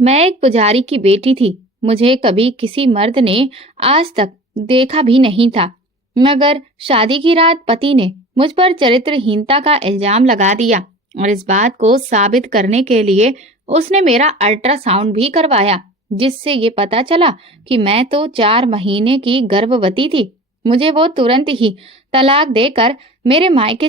मैं एक पुजारी की बेटी थी। मुझे कभी किसी मर्द ने आज तक देखा भी नहीं था, मगर शादी की रात पति ने मुझ पर चरित्रहीनता का इल्जाम लगा दिया और इस बात को साबित करने के लिए उसने मेरा अल्ट्रासाउंड भी करवाया, जिससे ये पता चला कि मैं तो 4 महीने की गर्भवती थी। मुझे वो तुरंत ही तलाक देकर मेरे मायके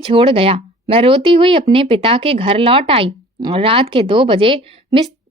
छोड़ गया। मैं रोती हुई अपने पिता के घर लौट आई और रात के 2 बजे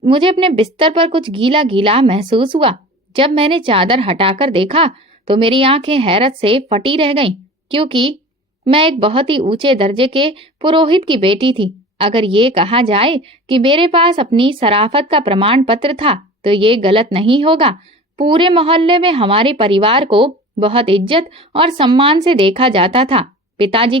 मुझे अपने बिस्तर पर कुछ गीला गीला महसूस हुआ। जब मैंने चादर हटाकर देखा तो मेरी आंखें हैरत से फटी रह गईं, क्योंकि मैं एक बहुत ही ऊंचे दर्जे के पुरोहित की बेटी थी। अगर ये कहा जाए कि मेरे पास अपनी शराफत का प्रमाण पत्र था तो ये गलत नहीं होगा। पूरे मोहल्ले में हमारे परिवार को बहुत इज्जत और सम्मान से देखा जाता था। पिताजी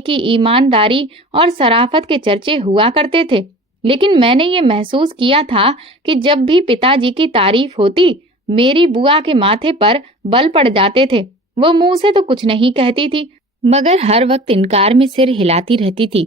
की ईमानदारी और शराफत के चर्चे हुआ करते थे, लेकिन मैंने ये महसूस किया था कि जब भी पिताजी की तारीफ होती, मेरी बुआ के माथे पर बल पड़ जाते थे। वो मुंह से तो कुछ नहीं कहती थी, मगर हर वक्त इनकार में सिर हिलाती रहती थी।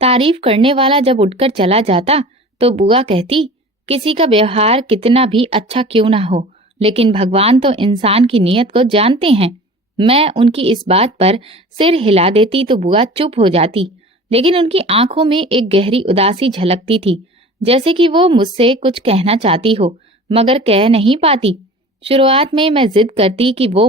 तारीफ करने वाला जब उठकर चला जाता तो बुआ कहती, किसी का व्यवहार कितना भी अच्छा क्यों ना हो, लेकिन भगवान तो इंसान की नीयत को जानते हैं। मैं उनकी इस बात पर सिर हिला देती तो बुआ चुप हो जाती, लेकिन उनकी आंखों में एक गहरी उदासी झलकती थी, जैसे कि वो मुझसे कुछ कहना चाहती हो मगर कह नहीं पाती। शुरुआत में मैं जिद करती कि वो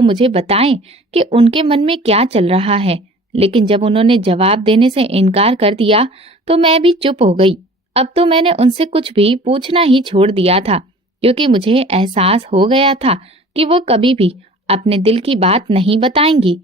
मुझे बताएं कि उनके मन में क्या चल रहा है, लेकिन जब उन्होंने जवाब देने से इनकार कर दिया तो मैं भी चुप हो गई। अब तो मैंने उनसे कुछ भी पूछना ही छोड़ दिया था, क्योंकि मुझे एहसास हो गया था कि वो कभी भी अपने दिल की बात नहीं बताएंगी।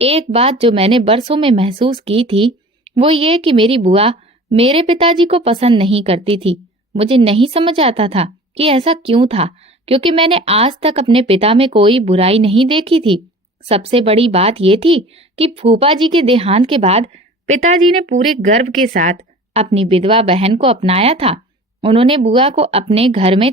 एक बात जो मैंने बरसों में महसूस की थी वो ये कि मेरी बुआ मेरे पिताजी को पसंद नहीं करती थी। मुझे नहीं समझ आता था कि ऐसा क्यों था, क्योंकि मैंने आज तक अपने पिता में कोई बुराई नहीं देखी थी। सबसे बड़ी बात ये थी कि फूफा जी के देहांत के बाद पिताजी ने पूरे गर्व के साथ अपनी विधवा बहन को अपनाया था। उन्होंने बुआ को अपने घर में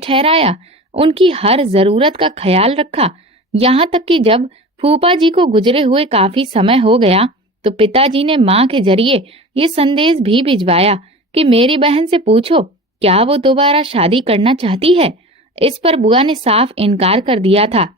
ठहराया, उनकी हर जरूरत का ख्याल रखा, यहाँ तक कि जब फूफा जी को गुजरे हुए काफी समय हो गया तो पिताजी ने माँ के जरिए ये संदेश भी भिजवाया कि मेरी बहन से पूछो क्या वो दोबारा शादी करना चाहती है। इस पर बुआ ने साफ इनकार कर दिया था।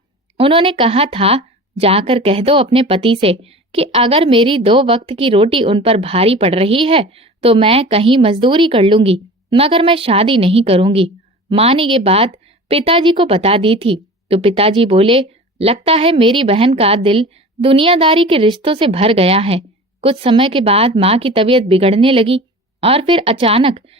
उन्होंने कहा था, जाकर कह दो अपने पति से कि अगर मेरी 2 वक्त की रोटी उन पर भारी पड़ रही है तो मैं कहीं मजदूरी कर लूंगी, मगर मैं शादी नहीं करूंगी। माँ ने ये बात पिताजी को बता दी थी तो पिताजी बोले, लगता है मेरी बहन का दिल दुनियादारी के रिश्तों से भर गया है। कुछ समय के बाद माँ की तबीयत बिगड़ने लगी और फिर अचानक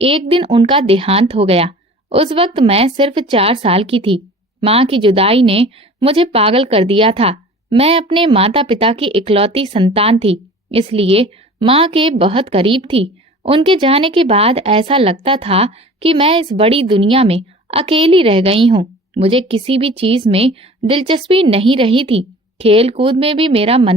एक दिन उनका देहांत हो गया। उस वक्त मैं सिर्फ 4 साल की थी। माँ की जुदाई ने मुझे पागल कर दिया था। मैं अपने माता पिता की इकलौती संतान थी, इसलिए माँ के बहुत करीब थी। उनके जाने के बाद ऐसा लगता था कि मैं इस बड़ी दुनिया में अकेली रह गई हूँ। मुझे किसी भी चीज में दिलचस्पी नहीं रही थी। खेल कूद में भी मेरा मन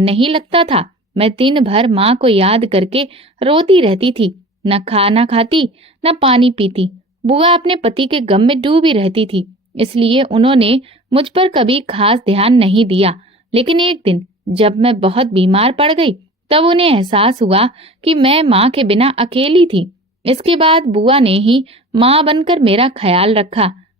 नहीं लगता था। मैं दिन भर माँ को याद करके रोती रहती थी, न खाना खाती न पानी पीती। बुआ अपने पति के गम में डूबी रहती थी, इसलिए उन्होंने मुझ पर कभी खास ध्यान नहीं दिया। लेकिन एक दिन जब मैं बहुत बीमार पड़ गई तब उन्हें एहसास हुआ कि मैं माँ के बिना अकेली थी। इसके बाद बुआ ने ही माँ बनकर मेरा ख्याल रखा।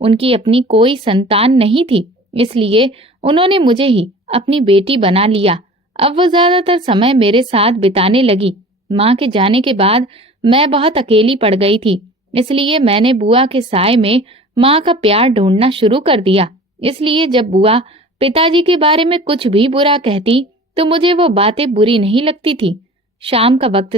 उनकी अपनी कोई संतान नहीं थी, इसलिए उन्होंने मुझे ही अपनी बेटी बना लिया। अब वो ज्यादातर समय मेरे साथ बिताने लगी। माँ के जाने के बाद मैं बहुत अकेली पड़ गई थी, इसलिए मैंने बुआ के साय में माँ का प्यार ढूंढना शुरू कर दिया। इसलिए जब बुआ पिताजी के बारे में कुछ भी बुरा कहती तो मुझे वो बातें बुरी नहीं लगती थी। शाम का वक्त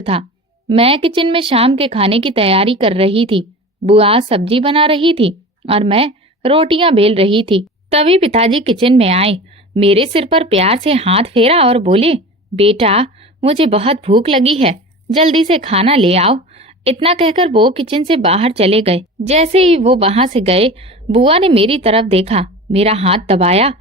था। मैं किचन में शाम के खाने की तैयारी कर रही थी। बुआ सब्जी बना रही थी और मैं रोटियां बेल रही थी। तभी पिताजी किचन में आए, मेरे सिर पर प्यार से हाथ फेरा और बोले, बेटा मुझे बहुत भूख लगी है, जल्दी से खाना ले आओ। इतना कहकर वो किचन से बाहर चले गए। जैसे ही वो वहां से गए, बुआ ने मेरी तरफ देखा, मेरा हाथ दबाया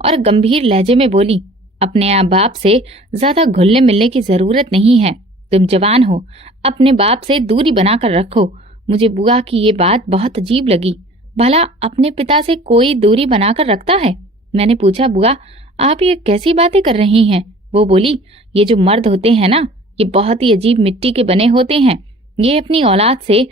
और गंभीर लहजे में बोली, अपने आप बाप से ज्यादा घुलने मिलने की जरूरत नहीं है। तुम जवान हो, अपने बाप से दूरी बनाकर रखो। मुझे बुआ की ये बात बहुत अजीब लगी। भला अपने पिता से कोई दूरी बनाकर रखता है? मैंने पूछा, बुआ आप ये कैसी बातें कर रही हैं? वो बोली, ये जो मर्द होते हैं ना, ये बहुत ही अजीब मिट्टी के बने होते हैं। ये अपनी औलाद से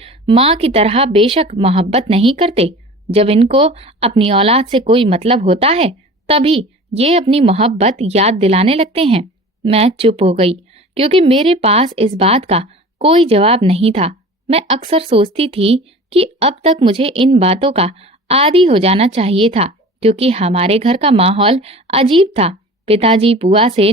माँ की तरह बेशक मोहब्बत नहीं करते, जब इनको अपनी औलाद से कोई मतलब होता है तभी ये अपनी मोहब्बत याद दिलाने लगते हैं। मैं चुप हो गई क्योंकि मेरे पास इस बात का कोई जवाब नहीं था। मैं अक्सर सोचती थी कि अब तक मुझे इन बातों का आदी हो जाना चाहिए था, क्योंकि हमारे घर का माहौल अजीब था। पिताजी बुआ से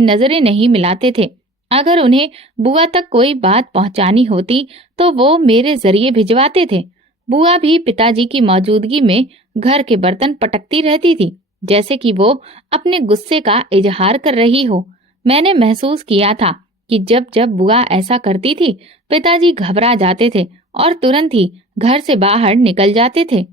नजरें नहीं मिलाते थे। अगर उन्हें बुआ तक कोई बात पहुंचानी होती तो वो मेरे जरिए भिजवाते थे। बुआ भी पिताजी की मौजूदगी में घर के बर्तन पटकती रहती थी, जैसे कि वो अपने गुस्से का इजहार कर रही हो। मैंने महसूस किया था कि जब जब बुआ ऐसा करती थी, पिताजी घबरा जाते थे और तुरंत ही घर से बाहर निकल जाते थे।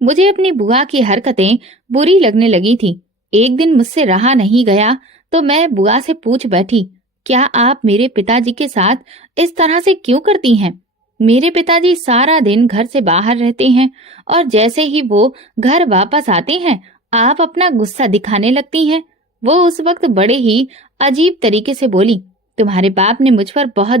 मुझे अपनी बुआ की हरकतें बुरी लगने लगी थी। एक दिन मुझसे रहा नहीं गया तो मैं बुआ से पूछ बैठी, क्या आप मेरे पिताजी के साथ इस तरह से क्यों करती हैं? मेरे पिताजी सारा दिन घर से बाहर रहते हैं और जैसे ही वो घर वापस आते हैं, आप अपना गुस्सा दिखाने लगती हैं। वो उस वक्त बड़े ही अजीब तरीके से बोली, तुम्हारे बाप ने मुझ पर बहुत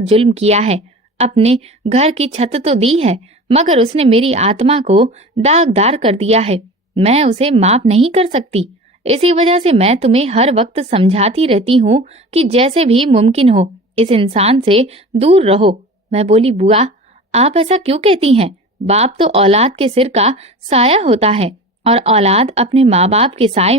जुल्म किया है। अपने घर की छत तो दी है, मगर उसने मेरी आत्मा को दागदार कर दिया है। मैं उसे माफ नहीं कर सकती। इसी वजह से मैं तुम्हें हर वक्त समझाती रहती हूँ कि जैसे भी मुमकिन हो इस इंसान से दूर रहो। मैं बोली, बुआ आप ऐसा क्यों कहती हैं? बाप तो औलाद के सिर का साया होता है और औलाद अपने माँ बाप के साए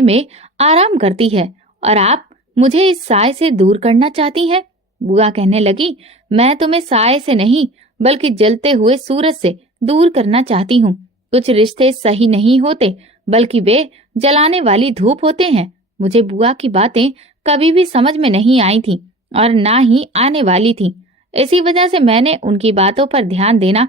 में आराम करती है, और आप मुझे इस साए से दूर करना चाहती हैं। बुआ कहने लगी, मैं तुम्हें साए से नहीं बल्कि जलते हुए सूरज से दूर करना चाहती हूँ। कुछ रिश्ते सही नहीं होते बल्कि वे जलाने वाली धूप होते हैं। मुझे बुआ की बातें कभी भी समझ में नहीं आई थी और ना ही आने वाली थी। इसी वजह से मैंने उनकी बातों पर ध्यान देना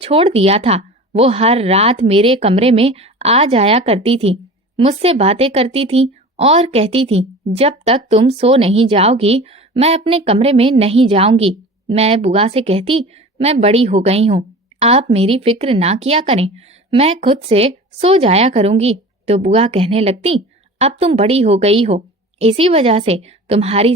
छोड़ दिया था। वो हर रात मेरे कमरे में आ जाया करती थी, मुझसे बातें करती थी और कहती थी, जब तक तुम सो नहीं जाओगी मैं अपने कमरे में नहीं जाऊंगी। मैं बुआ से कहती, मैं बड़ी हो गई हूँ, आप मेरी फिक्र ना किया करें, मैं खुद से सो जाया करूंगी। तो बुआ कहने लगती, अब तुम बड़ी हो गई हो, इसी वजह से तुम्हारी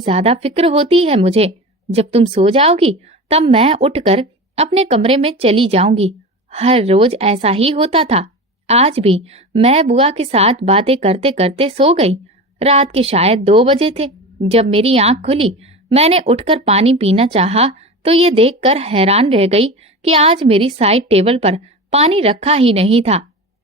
ज्यादा फिक्र होती है मुझे। जब तुम सो जाओगी तब मैं उठकर अपने कमरे में चली जाऊंगी। हर रोज ऐसा ही होता था। आज भी मैं बुआ के साथ बातें करते करते सो गई। रात के शायद 2 बजे थे। जब मेरी आंख खुली, मैंने उठकर पानी पीना चाहा तो ये देखकर हैरान रह गई कि आज मेरी साइड टेबल पर पानी रखा ही नहीं था।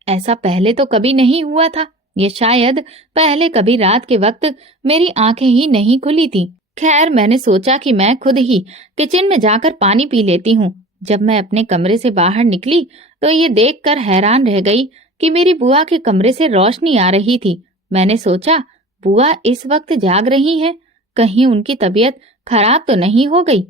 ऐसा पहले तो कभी नहीं हुआ था। ये शायद पहले कभी रात के वक्त मेरी आंखें ही नहीं खुली थी। खैर, मैंने सोचा कि मैं खुद ही किचन में जाकर पानी पी लेती हूँ। जब मैं अपने कमरे से बाहर निकली तो ये देखकर हैरान रह गई कि मेरी बुआ के कमरे से रोशनी आ रही थी। मैंने सोचा, बुआ इस वक्त जाग रही हैं, कहीं उनकी तबीयत खराब तो नहीं हो गई।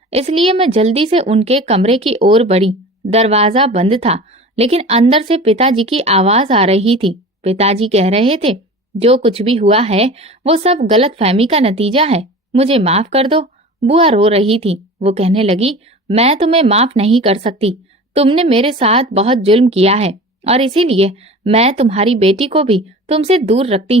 इसलिए मैं जल्दी से उनके कमरे की ओर बढ़ी। दरवाजा बंद था, लेकिन अंदर से पिताजी की आवाज आ रही थी। पिताजी कह रहे थे, जो कुछ भी हुआ है वो सब गलतफहमी का नतीजा है, मुझे माफ कर दो। बुआ रो रही थी। वो कहने लगी, मैं तुम्हें माफ नहीं कर सकती। तुमने मेरे साथ बहुत जुल्म किया है और इसीलिए मैं तुम्हारी बेटी को भी तुमसे दूर रखती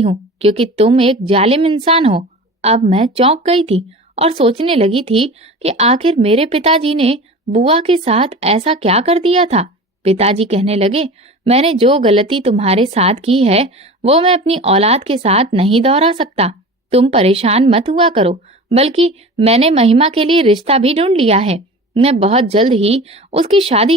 हूँ, क्योंकि तुम एक जालिम इंसान हो। अब मैं चौंक गई थी और सोचने लगी थी कि आखिर मेरे पिताजी ने बुआ के साथ ऐसा क्या कर दिया था। पिताजी कहने लगे, मैंने जो गलती तुम्हारे साथ की है वो मैं अपनी औलाद के साथ नहीं दोहरा सकता। तुम परेशान मत हुआ करो, बल्कि मैंने महिमा के लिए रिश्ता भी ढूंढ लिया है। मैं बहुत जल्द ही उसकी शादी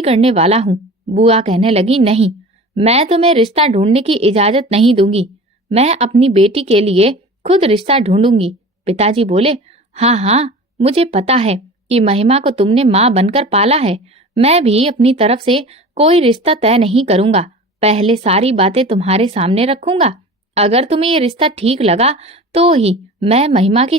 करने वाला हूँ। बुआ कहने लगी, नहीं, मैं तुम्हें रिश्ता ढूंढने की इजाजत नहीं दूंगी। मैं अपनी बेटी के लिए खुद रिश्ता ढूंढूंगी। पिताजी बोले, हाँ हाँ, मुझे पता है कि महिमा को तुमने माँ बनकर पाला है। मैं भी अपनी तरफ से कोई रिश्ता तय नहीं करूंगा। पहले सारी बातें तुम्हारे सामने रखूंगा। अगर तुम्हें ये रिश्ता ठीक लगा तो ही मैं महिमा की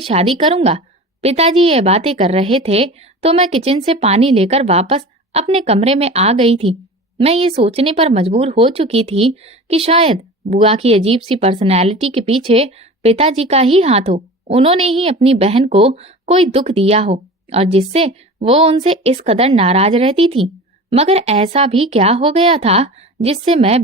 शादी करूंगा। पिताजी ये बातें कर रहे थे तो मैं किचन से पानी लेकर वापस अपने कमरे में आ गई थी। मैं ये सोचने पर मजबूर हो चुकी थी कि शायद बुआ की अजीब सी पर्सनैलिटी के पीछे पिताजी का ही हाथ हो। उन्होंने ही अपनी बहन को कोई दुख दिया हो और जिससे वो उनसे इस कदर नाराज रहती थी। मगर ऐसा भी क्या हो गया था जिससे मैं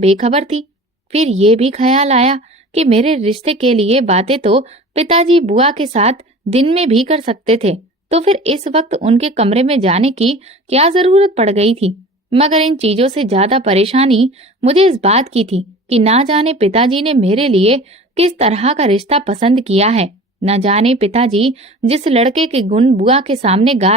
बेखबर थी। फिर ये भी ख्याल आया कि मेरे रिश्ते के लिए बातें तो पिताजी बुआ के साथ दिन में भी कर सकते थे, तो फिर इस वक्त उनके कमरे में जाने की क्या जरूरत पड़ गई थी। मगर इन चीजों से ज्यादा परेशानी मुझे इस बात की थी कि ना जाने पिताजी ने मेरे लिए किस तरह का रिश्ता पसंद किया है। न जाने पिताजी जिस लड़के के गुण बुआ के सामने गा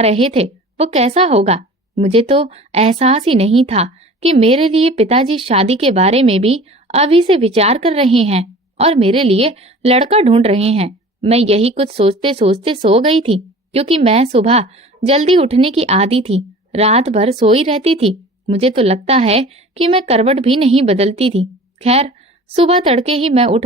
रहे थे वो कैसा होगा। मुझे तो एहसास ही नहीं था कि मेरे लिए पिताजी शादी के बारे में भी अभी से विचार कर रहे हैं और मेरे लिए लड़का ढूंढ रहे हैं। मैं यही कुछ सोचते सोचते सो गई थी, क्योंकि मैं सुबह जल्दी उठने की आदी थी। रात भर सोई रहती थी। मुझे तो लगता है कि मैं करवट भी नहीं बदलती थी। खैर, सुबह तड़के ही मैं उठ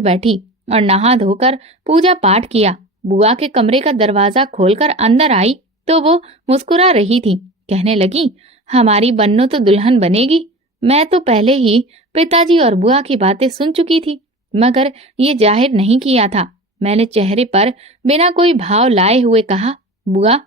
बैठी और नहा धोकर पूजा पाठ किया। बुआ के कमरे का दरवाजा खोलकर अंदर आई तो वो मुस्कुरा रही थी। कहने लगी, हमारी बन्नू तो दुल्हन बनेगी। मैं तो पहले ही पिताजी और बुआ की बातें सुन चुकी थी, मगर ये जाहिर नहीं किया था। मैंने चेहरे पर बिना कोई भाव लाए हुए कहा, बुआ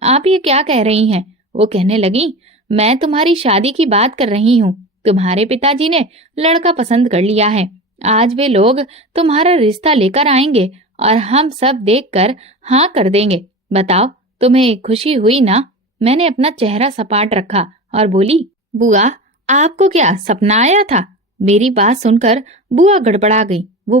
आप ये क्या कह रही हैं? वो कहने लगी, मैं तुम्हारी शादी की बात कर रही हूँ। तुम्हारे पिताजी ने लड़का पसंद कर लिया है। आज वे लोग तुम्हारा रिश्ता लेकर आएंगे और हम सब देखकर हाँ कर देंगे। बताओ, तुम्हें खुशी हुई ना? मैंने अपना चेहरा सपाट रखा और बोली, बुआ आपको क्या सपना आया था? मेरी बात सुनकर बुआ गड़बड़ा गई। वो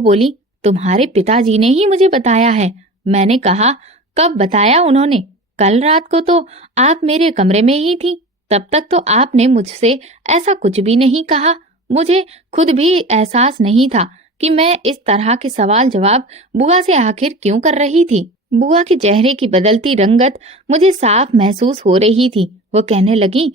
बोली, तुम्हारे पिताजी ने ही मुझे बताया है। मैंने कहा, कब बताया उन्होंने? कल रात को तो आप मेरे कमरे में ही थी। तब तक तो आपने मुझसे ऐसा कुछ भी नहीं कहा। मुझे खुद भी एहसास नहीं था कि मैं इस तरह के सवाल जवाब बुआ से आखिर क्यों कर रही थी। बुआ के चेहरे की बदलती रंगत मुझे साफ महसूस हो रही थी। वो कहने लगी,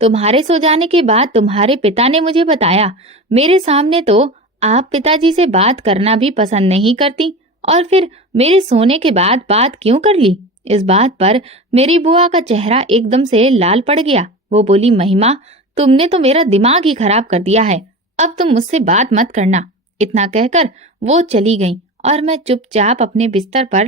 तुम्हारे सो जाने के बाद तुम्हारे पिता ने मुझे बताया। मेरे सामने तो आप पिताजी से बात करना भी पसंद नहीं करती, और फिर मेरे सोने के बाद बात क्यों कर ली? इस बात पर मेरी बुआ का चेहरा एकदम से लाल पड़ गया। वो बोली, महिमा तुमने तो मेरा दिमाग ही खराब कर दिया है। अब तुम मुझसे बात मत करना। इतना कहकर वो चली गई और मैं चुपचाप अपने बिस्तर पर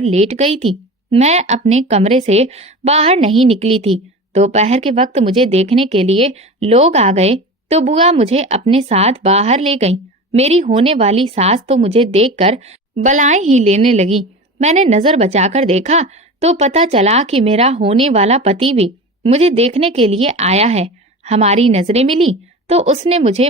लेट गई थी। मैं अपने कमरे से बाहर नहीं निकली थी। दोपहर के वक्त मुझे देखने के लिए लोग आ गए तो बुआ मुझे अपने साथ बाहर ले गई। मेरी होने वाली सास तो मुझे देखकर बलाएं ही लेने लगी। मैंने नजर बचाकर देखा तो पता चला कि मेरा होने वाला पति भी मुझे देखने के लिए आया है। हमारी नजरें मिली तो उसने मुझे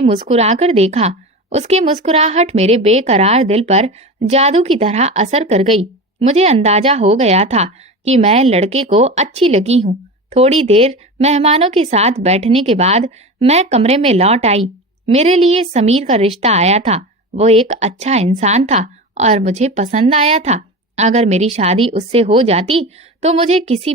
मुस्कुराकर देखा। उसकी मुस्कुराहट मेरे बेकरार दिल पर जादू की तरह असर कर गई। मुझे अंदाजा हो गया था कि मैं लड़के को अच्छी लगी हूँ। थोड़ी देर मेहमानों के साथ बैठने के बाद मैं कमरे में लौट आई। मेरे लिए समीर का रिश्ता आया था। वो एक अच्छा इंसान था और मुझे पसंद आया था। अगर मेरी शादी उससे हो जाती तो मुझे किसी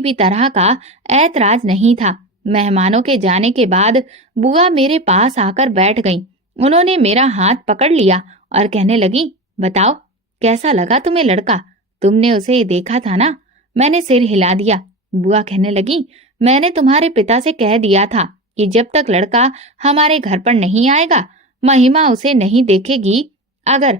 भी तरह का ऐतराज नहीं था। मेहमानों के जाने के बाद बुआ मेरे पास आकर बैठ गई। उन्होंने मेरा हाथ पकड़ लिया और कहने लगी, बताओ कैसा लगा तुम्हें लड़का? तुमने उसे देखा था ना? मैंने सिर हिला दिया। बुआ कहने लगी, मैंने तुम्हारे पिता से कह दिया था कि जब तक लड़का हमारे घर पर नहीं आएगा महिमा उसे नहीं देखेगी। अगर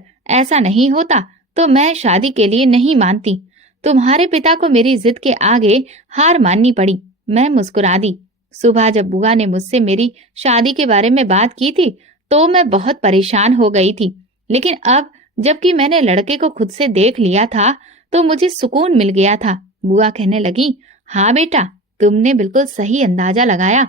ऐसा नहीं होता तो मैं शादी के लिए नहीं मानती। तुम्हारे पिता को मेरी जिद के आगे हार माननी पड़ी। मैं मुस्कुरा दी। सुबह जब बुआ ने मुझसे मेरी शादी के बारे में बात की थी तो मैं बहुत परेशान हो गई थी, लेकिन अब जबकि मैंने लड़के को खुद से देख लिया था तो मुझे सुकून मिल गया था। बुआ कहने लगी, हाँ बेटा, तुमने बिल्कुल सही अंदाजा लगाया।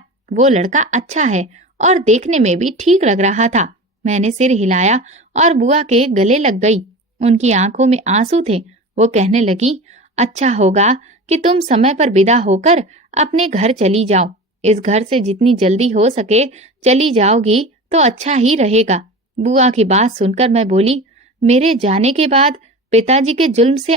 वो लड़का अच्छा है और देखने में भी ठीक लग रहा था। मैंने सिर हिलाया और बुआ के गले लग गई। उनकी आंखों में आंसू थे। वो कहने लगी, अच्छा होगा कि तुम समय पर विदा होकर अपने घर चली जाओ। इस घर से जितनी जल्दी हो सके चली जाओगी तो अच्छा ही रहेगा। बुआ की बात सुनकर मैं बोली, मेरे जाने के बाद पिताजी के जुल्म से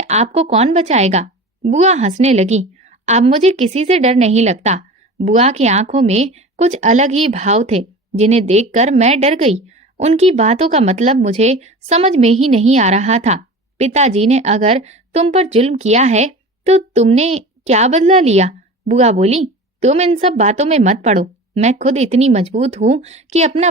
आपको कौन बचाएगा? बुआ हंसने लगी। अब मुझे किसी से डर नहीं लगता। बुआ की आंखों में कुछ अलग ही भाव थे जिन्हें देखकर मैं डर गई। उनकी बातों का मतलब मुझे समझ में ही नहीं आ रहा था। पिताजी ने अगर तुम पर जुल्म किया है तो तुमने क्या बदला लिया? बुआ बोली, तुम इन सब बातों में मत पड़ो। मैं खुद इतनी मजबूत हूँ कि अपना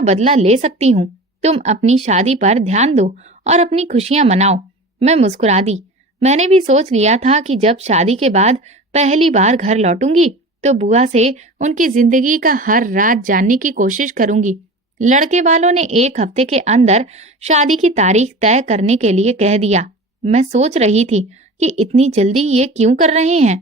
बदला ले सकती हूँ। तुम अपनी शादी पर ध्यान दो और अपनी खुशियां मनाओ। मैं मुस्कुरा दी। मैंने भी सोच लिया था कि जब शादी के बाद पहली बार घर लौटूंगी तो बुआ से उनकी जिंदगी का हर राज जानने की कोशिश करूंगी। लड़के वालों ने 1 हफ्ते के अंदर शादी की तारीख तय करने के लिए कह दिया। मैं सोच रही थी कि इतनी जल्दी ये क्यों कर रहे हैं,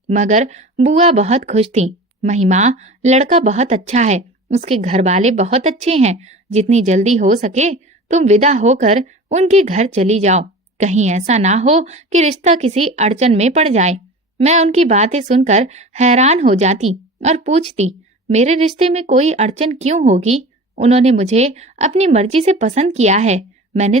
मगर बुआ बहुत खुश थी। महिमा, लड़का बहुत अच्छा है। उसके घर वाले बहुत अच्छे हैं। जितनी जल्दी हो सके तुम विदा होकर उनके घर चली जाओ। कहीं ऐसा ना हो कि रिश्ता किसी अड़चन में पड़ जाए। मैं उनकी बातें सुनकर हैरान हो जाती और पूछती, मेरे रिश्ते में कोई अड़चन क्यों होगी? उन्होंने मुझे अपनी मर्जी से पसंद किया है, मैंने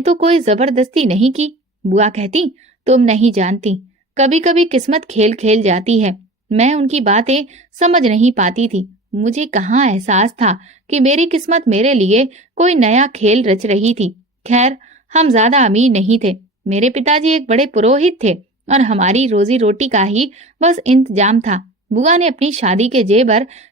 तो कोई जबरदस्ती नहीं की। बुआ कहती, तुम नहीं जानती, कभी कभी किस्मत खेल खेल जाती है। मैं उनकी बातें समझ नहीं पाती थी। मुझे कहाँ एहसास था कि मेरी किस्मत मेरे लिए कोई नया खेल रच रही थी। खैर, हम ज्यादा अमीर नहीं थे। मेरे पिताजी एक बड़े पुरोहित थे और हमारी रोजी रोटी का ही बस इंतजाम था। बुआ ने अपनी शादी के जेवर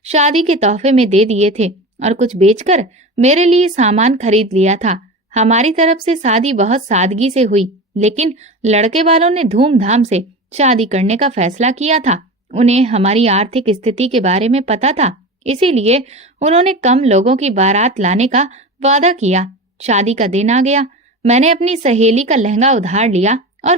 शादी के तोहफे में दे दिए थे और कुछ बेचकर मेरे लिए सामान खरीद लिया था। हमारी तरफ से शादी बहुत सादगी से हुई, लेकिन लड़के वालों ने धूमधाम से शादी करने का फैसला किया था। उन्हें हमारी आर्थिक स्थिति के बारे में पता था, इसीलिए उन्होंने कम लोगों की बारात लाने का वादा किया। शादी का दिन आ गया। मैंने अपनी सहेली का लहंगा उधार लिया और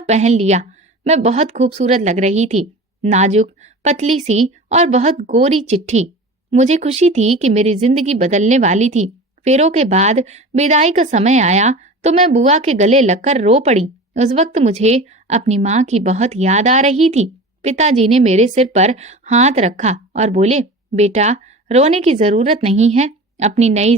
पहन लिया। मैं बहुत खूबसूरत लग रही थी, नाजुक, पतली सी और बहुत गोरी चिट्ठी। मुझे खुशी थी कि मेरी जिंदगी बदलने वाली थी। फेरों के बाद विदाई का समय आया तो मैं बुआ के गले लगकर रो पड़ी। उस वक्त मुझे अपनी माँ की बहुत याद आ रही थी। पिताजी ने मेरे सिर पर हाथ रखा और बोले, बेटा, रोने की जरूरत नहीं है। अपनी नई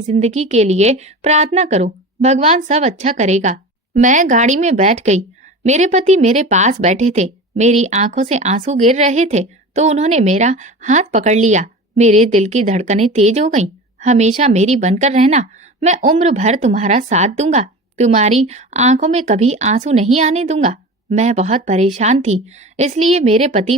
जिंदगी के लिए प्रार्थना करो, भगवान सब अच्छा करेगा। मैं गाड़ी में बैठ गई। मेरे पति मेरे पास बैठे थे। मेरी आंखों से आंसू गिर रहे थे तो उन्होंने मेरा हाथ पकड़ लिया। मेरे दिल की धड़कनें तेज हो गईं। हमेशा मेरी बनकर रहना, मैं उम्र भर तुम्हारा साथ दूंगा, तुम्हारी आंखों में कभी आंसू नहीं आने दूंगा। मैं बहुत परेशान थी, इसलिए मेरे पति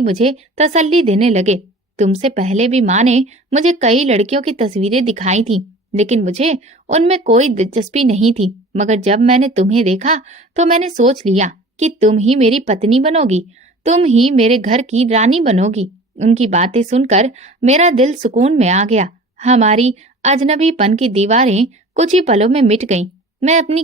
मुझे तसल्ली देने लगे। तुमसे पहले भी माँ ने मुझे कई लड़कियों की तस्वीरें दिखाई थी, लेकिन मुझे उनमें कोई दिलचस्पी नहीं थी। मगर जब मैंने तुम्हें देखा तो मैंने सोच लिया कि तुम ही मेरी पत्नी बनोगी, तुम ही मेरे घर की रानी बनोगी। उनकी बातें सुनकर मेरा दिल सुकून में आ गया। हमारी अजनबीपन की दीवारें कुछ ही पलों में मिट गईं। मैं अपनी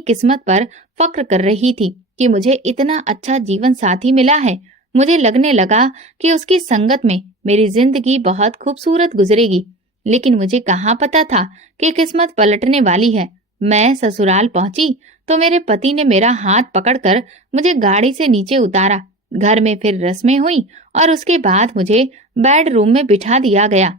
किस्मत पर फक्र कर रही थी कि मुझे इतना अच्छा जीवन साथी मिला है। मुझे लगने लगा कि उसकी संगत में मेरी जिंदगी बहुत खूबसूरत गुजरेगी। लेकिन मुझे कहाँ पता था कि किस्मत पलटने वाली है। मैं ससुराल पहुंची तो मेरे पति ने मेरा हाथ पकड़कर मुझे गाड़ी से नीचे उतारा। घर में फिर रस्में हुई और उसके बाद मुझे बेडरूम में बिठा दिया गया।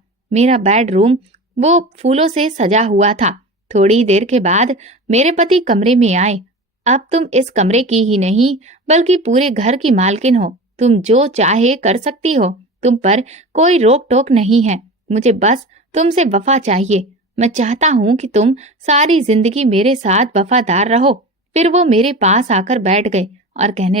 मेरा बेडरूम वो फूलों से सजा हुआ था। थोड़ी देर के बाद मेरे पति कमरे में आए। अब तुम इस कमरे की ही नहीं बल्कि पूरे घर की मालकिन हो। तुम जो चाहे कर सकती हो, तुम पर कोई रोक टोक नहीं है। मुझे बस तुमसे वफा चाहिए। मैं चाहता हूँ कि तुम सारी जिंदगी मेरे साथ वफादार रहो। फिर वो मेरे पास आकर बैठ गए और कहने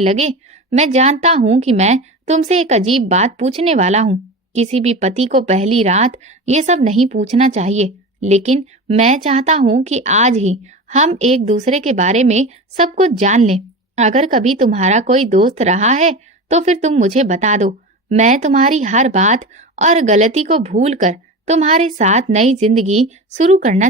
लगे, मैं जानता हूँ कि मैं तुमसे एक अजीब बात पूछने वाला हूँ। किसी भी पति को पहली रात ये सब नहीं पूछना चाहिए, लेकिन मैं चाहता हूँ कि आज ही हम एक दूसरे के बारे में सब कुछ जान लें। अगर कभी तुम्हारा कोई दोस्त रहा है तो फिर तुम मुझे बता दो। मैं तुम्हारी हर बात और गलती को भूलकर तुम्हारे साथ नई जिंदगी शुरू करना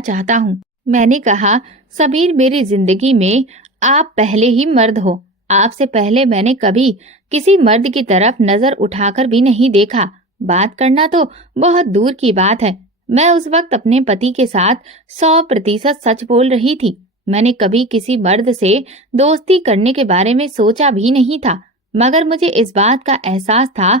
चाहता हूँ। मैंने कहा, सबीर, मेरी जिंदगी में आप पहले ही मर्द हो। आपसे पहले मैंने कभी किसी मर्द की तरफ नजर उठाकर भी नहीं देखा। बात करना तो बहुत दूर की बात है। मैं उस वक्त अपने पति के साथ 100% सच बोल रही थी। मैंने कभी किसी मर्द से दोस्ती करने के बारे में सोचा भी नहीं था, मगर मुझे इस बात का एहसास था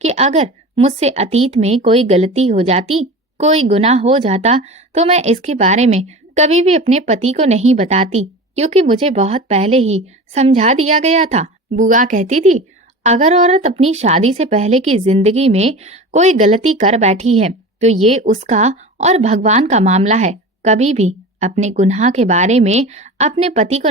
कि अगर मुझसे अतीत में कोई गलती हो जाती, कोई गुनाह हो जाता, तो मैं इसके बारे में कभी भी अपने पति को नहीं बताती, क्योंकि मुझे बहुत पहले ही समझा दिया गया था। बुआ कहती थी, अगर औरत अपनी शादी से पहले की जिंदगी में कोई गलती कर बैठी है तो ये उसका और भगवान का मामला है। कभी भी अपने गुनाह के बारे में अपने पति को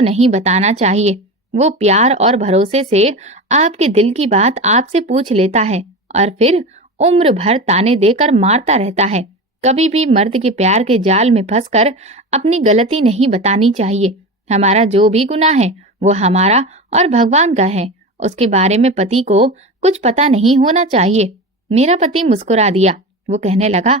नहीं बताना चाहिए। वो प्यार और भरोसे से आपके दिल की बात आपसे पूछ लेता है और फिर उम्र भर ताने देकर मारता रहता है। कभी भी मर्द के प्यार के जाल में फंसकर अपनी गलती नहीं बतानी चाहिए। हमारा जो भी गुनाह है वो हमारा और भगवान का है, उसके बारे में पति को कुछ पता नहीं होना चाहिए। मेरा पति मुस्कुरा दिया। वो कहने लगा,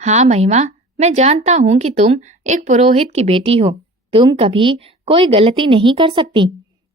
हाँ महिमा, मैं जानता हूँ कि तुम एक पुरोहित की बेटी हो। तुम कभी कोई गलती नहीं कर सकती।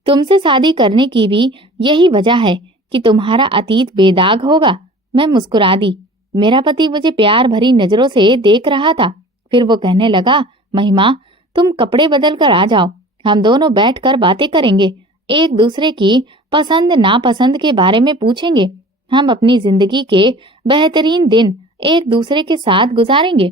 तुमसे शादी करने की भी यही वजह है कि तुम्हारा अतीत बेदाग होगा। मैं मुस्कुरा दी। मेरा पति मुझे प्यार भरी नजरों से देख रहा था। फिर वो कहने लगा, महिमा तुम कपड़े बदल कर आ जाओ, हम दोनों बैठकर बातें करेंगे, एक दूसरे की पसंद नापसंद के बारे में पूछेंगे, हम अपनी जिंदगी के बेहतरीन दिन एक दूसरे के साथ गुजारेंगे।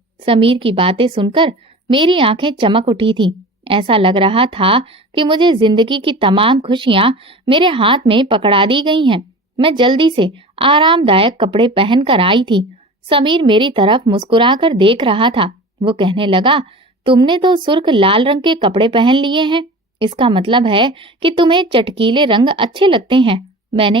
समीर की बातें सुनकर मेरी आंखें चमक उठी थी। ऐसा लग रहा था कि मुझे जिंदगी की तमाम खुशियां मेरे हाथ में पकड़ा दी गई हैं। मैं जल्दी से आरामदायक कपड़े पहनकर आई थी। समीर मेरी तरफ मुस्कुराकर देख रहा था। वो कहने लगा, तुमने तो सुर्ख लाल रंग के कपड़े पहन लिए हैं, इसका मतलब है कि तुम्हें चटकीले रंग अच्छे लगते हैं। मैंने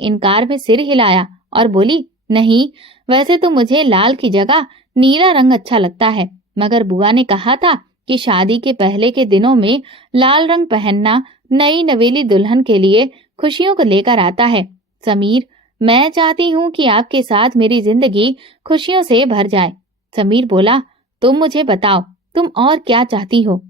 इनकार में सिर हिलाया और बोली, नहीं, वैसे तो मुझे लाल की जगह नीला रंग अच्छा लगता है, मगर बुआ ने कहा था कि शादी के पहले के दिनों में लाल रंग पहनना नई नवेली दुल्हन के लिए खुशियों को लेकर आता है। समीर, मैं चाहती हूँ कि आपके साथ मेरी जिंदगी खुशियों से भर जाए। समीर बोला, तुम मुझे बताओ, तुम और क्या चाहती हो?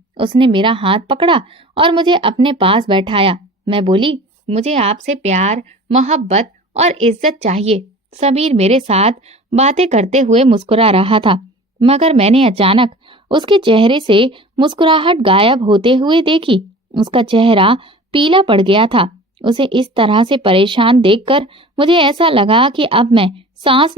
उसने मेरा हाथ पकड़ा और मुझे अपने पास बैठाया। मैं बोली, मुझे आपसे प्यार, मोहब्बत और इज्जत चाहिए। समीर मेरे साथ बातें करते हुए मुस्कुरा रहा था, मगर मैंने अचानक उसके चेहरे से मुस्कुराहट गायब होते हुए देखी। उसका चेहरा पीला पड़ गया था। उसे इस तरह से परेशान देखकर मुझे ऐसा लगा कि अब मैं सांस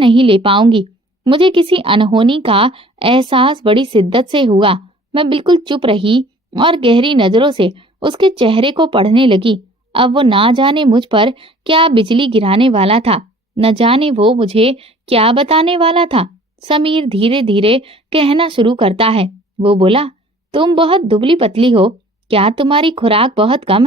नहीं ले पाऊंगी। मुझे किसी अनहोनी का एहसास बड़ी शिद्दत से हुआ। मैं बिल्कुल चुप रही और गहरी नजरों से उसके चेहरे को पढ़ने लगी। अब वो ना जाने मुझ पर क्या बिजली गिराने वाला था, न जाने वो मुझे क्या बताने वाला था। समीर धीरे धीरे कहना शुरू करता है। वो बोला, तुम बहुत दुबली पतली हो, क्या तुम्हारी खुराक बहुत कम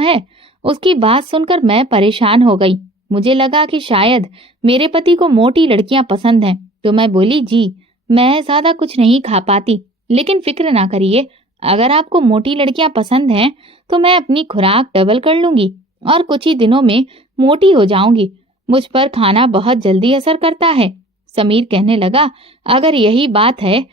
है? उसकी बात सुनकर मैं परेशान हो गई। मुझे लगा कि शायद मेरे पति को मोटी लड़कियां पसंद हैं, तो मैं बोली, जी मैं ज्यादा कुछ नहीं खा पाती, लेकिन फिक्र ना करिए, अगर आपको मोटी लड़कियां पसंद हैं तो मैं अपनी खुराक डबल कर लूंगी और कुछ ही दिनों में मोटी हो जाऊंगी। मुझ पर खाना बहुत जल्दी असर करता है। समीर कहने लगा, अगर यही बात है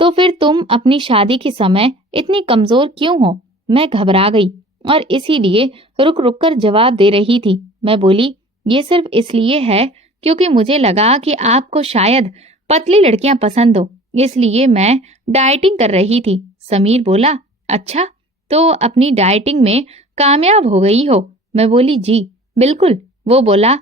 तो फिर तुम अपनी शादी के समय इतनी कमजोर क्यों हो? मैं घबरा गई और इसीलिए रुक रुक कर जवाब दे रही थी। मैं बोली, ये सिर्फ इसलिए है क्योंकि मुझे लगा कि आपको शायद पतली लड़कियां पसंद हो, इसलिए मैं डाइटिंग कर रही थी। समीर बोला, अच्छा, तो अपनी डाइटिंग में कामयाब हो गई हो? मैं बोली, जी बिल्कुल। वो बोला,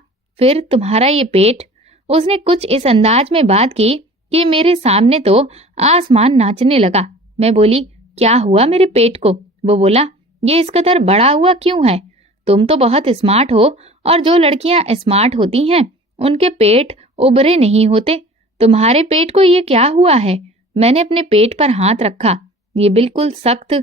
फिर तुम्हारा ये पेट? उसने कुछ इस अंदाज में बात की कि मेरे सामने तो आसमान नाचने लगा। मैं बोली, क्या हुआ मेरे पेट को? वो बोला, ये इस कदर बड़ा हुआ क्यों है? तुम तो बहुत स्मार्ट हो और जो लड़कियां स्मार्ट होती हैं उनके पेट उभरे नहीं होते, तुम्हारे पेट को ये क्या हुआ है? मैंने अपने पेट पर हाथ रखा। ये बिल्कुल सख्त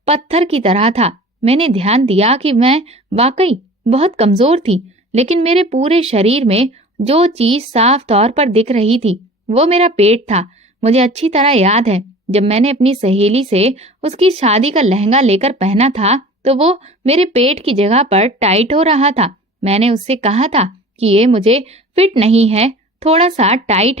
पत्थर की तरह था। मैंने ध्यान दिया कि मैं वाकई बहुत कमजोर थी, लेकिन मेरे पूरे शरीर में जो चीज साफ तौर पर दिख रही थी वो मेरा पेट था। मुझे अच्छी तरह याद है, जब मैंने अपनी सहेली से उसकी शादी का लहंगा लेकर पहना था तो वो मेरे पेट की जगह पर टाइट हो रहा था। मैंने उससे कहा था कि ये मुझे फिट नहीं है, थोड़ा सा टाइट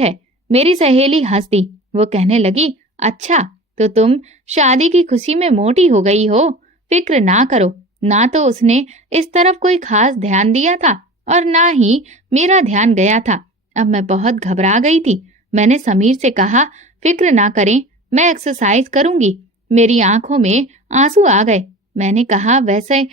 है। मेरी सहेली हंस दी। वो कहने लगी, अच्छा, तो तुम शादी की खुशी में मोटी हो गई हो? फिक्र ना करो। ना तो उसने इस तरफ कोई खास ध्यान दिया था और ना ही मेरा ध्यान गया था। अब मैं बहुत घबरा गई थी। मैंने समीर से कहा, फिक्र ना करें, मैं एक्सरसाइज करूंगी। मेरी आंखों में आंसू आ गए। मैंने कहा, वैसे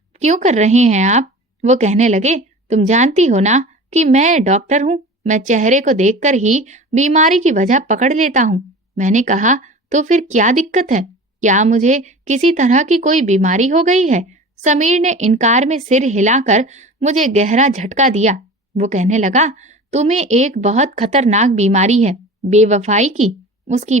क्यों कर रहे हैं आप? वो कहने लगे, तुम जानती हो ना कि मैं डॉक्टर हूँ, मैं चेहरे को देखकर ही बीमारी की वजह पकड़ लेता हूँ। मैंने कहा, तो फिर क्या दिक्कत है? क्या मुझे किसी तरह की कोई बीमारी हो गई है? समीर ने इनकार में सिर हिलाकर मुझे गहरा झटका दिया। वो कहने लगा, तुम्हें एक बहुत खतरनाक बीमारी है, बेवफाई की। उसकी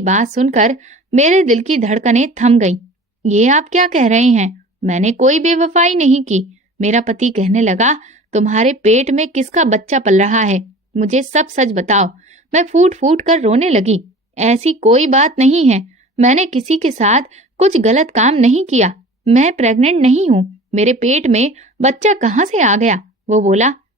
बात सुनकर मेरे दिल की धड़कनें थम गईं। ये आप क्या कह रहे हैं? मैंने कोई बेवफाई नहीं की। मेरा पति कहने लगा, तुम्हारे पेट में किसका बच्चा पल रहा है? मुझे सब सच बताओ। मैं फूट फूट कर रोने लगी। ऐसी कोई बात नहीं है, मैंने किसी के साथ कुछ गलत काम नहीं किया। मैं प्रेग्नेंट नहीं हूँ। मेरे पेट में बच्चा कहाँ से आ गया? वो बोला,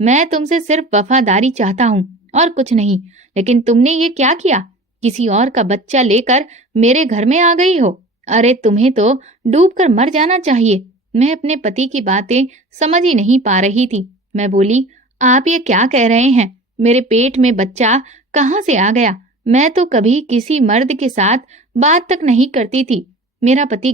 मैं तुमसे सिर्फ वफादारी चाहता हूँ और कुछ नहीं, लेकिन तुमने ये क्या किया? किसी और का बच्चा लेकर मेरे घर में आ गई हो। अरे तुम्हें तो डूब कर मर जाना चाहिए। मैं अपने पति की बातें समझ ही नहीं पा रही थी। मैं बोली, आप ये क्या कह रहे हैं? मेरे पेट में बच्चा कहाँ से आ गया? मैं तो कभी किसी मर्द के साथ बात तक नहीं करती थी। मेरा पति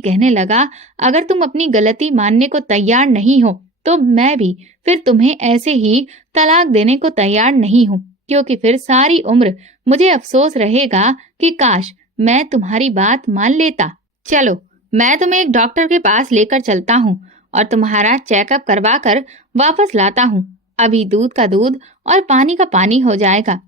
कहने लगा, अगर तुम अपनी गलती मानने को तैयार नहीं हो तो मैं भी फिर तुम्हें ऐसे ही तलाक देने को तैयार नहीं हूँ, क्योंकि फिर सारी उम्र मुझे अफसोस रहेगा कि काश मैं तुम्हारी बात मान लेता। चलो, मैं तुम्हें एक डॉक्टर के पास लेकर चलता हूँ और तुम्हारा चेकअप करवा कर वापस लाता हूँ। अभी दूध का दूध और पानी का पानी हो जाएगा।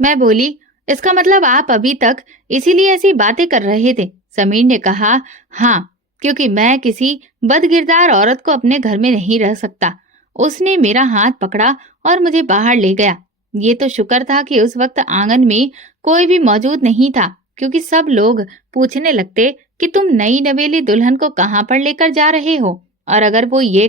मैं बोली, इसका मतलब आप अभी तक इसीलिए ऐसी बातें कर रहे थे? समीर ने कहा, हाँ, क्योंकि मैं किसी बदकिरदार औरत को अपने घर में नहीं रह सकता। उसने मेरा हाथ पकड़ा और मुझे बाहर ले गया। ये तो शुक्र था कि उस वक्त आंगन में कोई भी मौजूद नहीं था, क्योंकि सब लोग पूछने लगते कि तुम नई नवेली दुल्हन को कहाँ पर लेकर जा रहे हो। और अगर वो ये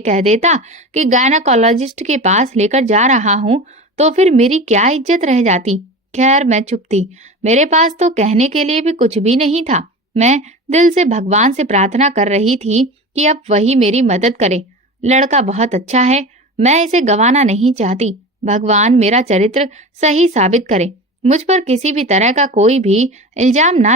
कह देता कि गायनाकोलॉजिस्ट के पास लेकर जा रहा हूँ तो फिर मेरी क्या इज्जत रह जाती। खैर, मैं चुप थी। मेरे पास तो कहने के लिए भी कुछ भी नहीं था। मैं दिल से भगवान से प्रार्थना कर रही थी कि अब वही मेरी मदद करे। लड़का बहुत अच्छा है, मैं इसे गंवाना नहीं चाहती। भगवान मेरा चरित्र सही साबित करे, मुझ पर किसी भी तरह का कोई भी इल्जाम ना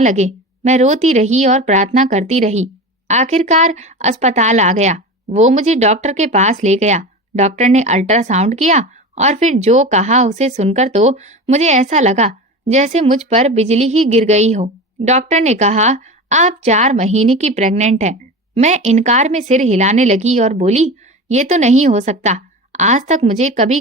लगे। मैं रोती रही और प्रार्थना करती रही। आखिरकार अस्पताल आ गया। वो मुझे डॉक्टर के पास ले गया। डॉक्टर ने अल्ट्रासाउंड किया और फिर जो कहा उसे सुनकर तो मुझे ऐसा लगा जैसे मुझ पर बिजली ही गिर गई हो। डॉक्टर ने कहा, आप 4 महीने की प्रेग्नेंट हैं। मैं इनकार में सिर हिलाने लगी और बोली, ये तो नहीं हो सकता। आज तक मुझे कभी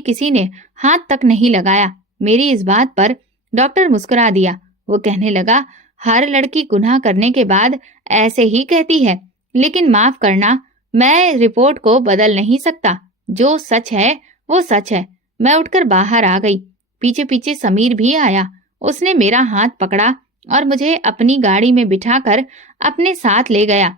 किसी ने हाथ तक नहीं लगाया। मेरी इस बात पर डॉक्टर मुस्कुरा दिया। वो कहने लगा, हर लड़की गुनाह करने के बाद ऐसे ही कहती है, लेकिन माफ करना, मैं रिपोर्ट को बदल नहीं सकता। जो सच है वो सच है। मैं उठकर बाहर आ गई। पीछे पीछे समीर भी आया। उसने मेरा हाथ पकड़ा और मुझे अपनी गाड़ी में बिठाकर अपने साथ ले गया।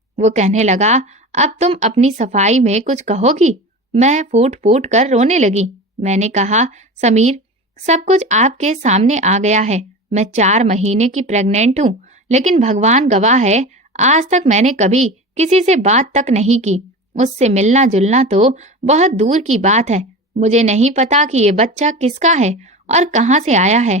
वो कहने लगा, अब तुम अपनी सफाई में कुछ कहोगी? मैं फूट फूट कर रोने लगी। मैंने कहा, समीर, सब कुछ आपके सामने आ गया है। मैं 4 महीने की प्रेग्नेंट हूँ, लेकिन भगवान गवाह है, आज तक मैंने कभी किसी से बात तक नहीं की। उससे मिलना जुलना तो बहुत दूर की बात है। मुझे नहीं पता कि ये बच्चा किसका है और कहाँ से आया है।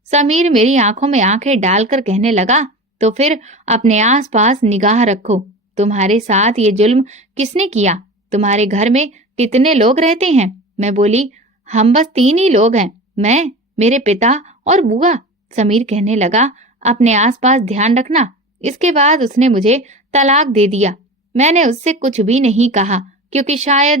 समीर मेरी आंखों में आंखें डालकर कहने लगा, तो फिर अपने आसपास निगाह रखो। तुम्हारे साथ ये जुल्म किसने किया? तुम्हारे घर में कितने लोग रहते हैं? मैं बोली, हम बस 3 ही लोग हैं, मैं, मेरे पिता और बुआ। समीर कहने लगा, अपने आसपास ध्यान रखना। इसके बाद उसने मुझे तलाक दे दिया। मैंने उससे कुछ भी नहीं कहा, क्योंकि शायद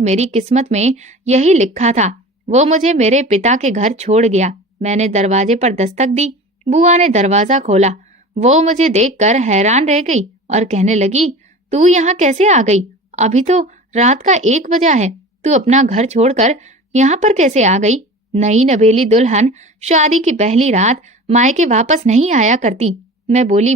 मेरी किस्मत में यही लिखा था। वो मुझे मेरे पिता के घर छोड़ गया। मैंने दरवाजे पर दस्तक दी। बुआ ने दरवाजा खोला। वो मुझे देखकर हैरान रह गई और कहने लगी, तू यहाँ कैसे आ गई? अभी तो रात का 1 बजा है। तू अपना घर छोड़कर यहाँ पर कैसे आ गई? नई नवेली दुल्हन शादी की पहली रात मायके वापस नहीं आया करती। मैं बोली,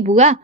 बुआ,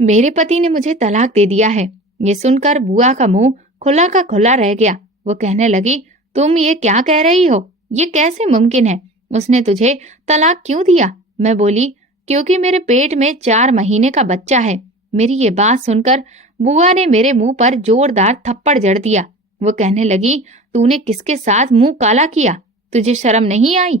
मेरे पति ने मुझे तलाक दे दिया है। ये सुनकर बुआ का मुंह खुला का खुला रह गया। वो कहने लगी, तुम ये क्या कह रही हो? ये कैसे मुमकिन है? उसने तुझे तलाक क्यों दिया? मैं बोली, क्योंकि मेरे पेट में 4 महीने का बच्चा है। मेरी ये बात सुनकर बुआ ने मेरे मुंह पर जोरदार थप्पड़ जड़ दिया। वो कहने लगी, तूने किसके साथ मुंह काला किया? तुझे शर्म नहीं आई?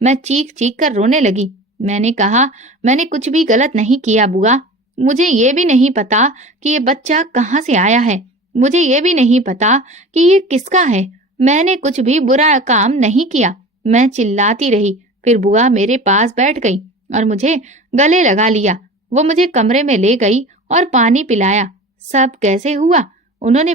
मैं चीख चीख कर रोने लगी। मैंने कहा, मैंने कुछ भी गलत नहीं किया बुआ। मुझे ये भी नहीं पता कि ये बच्चा कहाँ से आया है। मुझे ये भी नहीं पता कि ये किसका है। मैंने कुछ भी बुरा काम नहीं किया। मैं चिल्लाती रही। फिर बुआ मेरे पास बैठ गई और मुझे गले लगा लिया। वो मुझे कमरे में ले गई और पानी पिलाया। सब कैसे हुआ? उन्होंने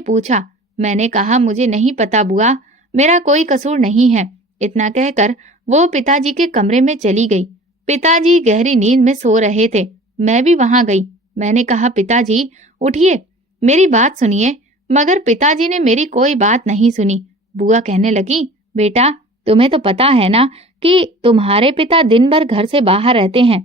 पूछा। मैंने कहा, मुझे नहीं पता बुआ, मेरा कोई कसूर नहीं है। इतना कहकर वो पिताजी के कमरे में चली गई। पिताजी गहरी नींद में सो रहे थे। मैं भी वहां गई। मैंने कहा, पिताजी उठिए, मेरी बात सुनिए। मगर पिताजी ने मेरी कोई बात नहीं सुनी। बुआ कहने लगी, बेटा, तुम्हें तो पता है ना कि तुम्हारे पिता दिन भर घर से बाहर रहते हैं,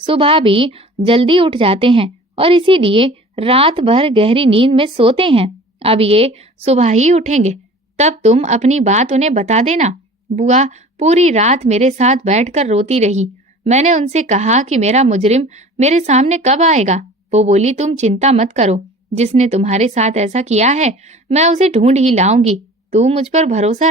सुबह भी जल्दी उठ जाते हैं और इसीलिए रात भर गहरी नींद में सोते हैं। अब ये सुबह ही उठेंगे, तब तुम अपनी बात उन्हें बता देना। बुआ पूरी रात मेरे साथ बैठकर रोती रही। मैंने उनसे कहा कि मेरा मुजरिम मेरे सामने कब आएगा। वो बोली, तुम चिंता मत करो, जिसने तुम्हारे साथ ऐसा किया है मैं उसे ढूंढ ही लाऊंगी। तू मुझ पर भरोसा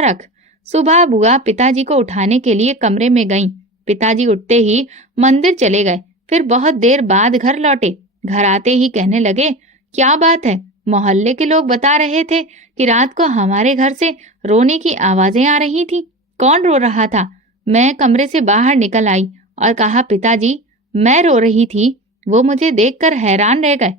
रख। सुबह बुआ पिताजी को उठाने के लिए कमरे में गईं। पिताजी उठते ही मंदिर चले गए, फिर बहुत देर बाद घर लौटे। घर आते ही कहने लगे, क्या बात है, मोहल्ले के लोग बता रहे थे कि रात को हमारे घर से रोने की आवाजें आ रही थी। कौन रो रहा था? मैं कमरे से बाहर निकल आई और कहा, पिताजी मैं रो रही थी। वो मुझे देखकर हैरान रह गए।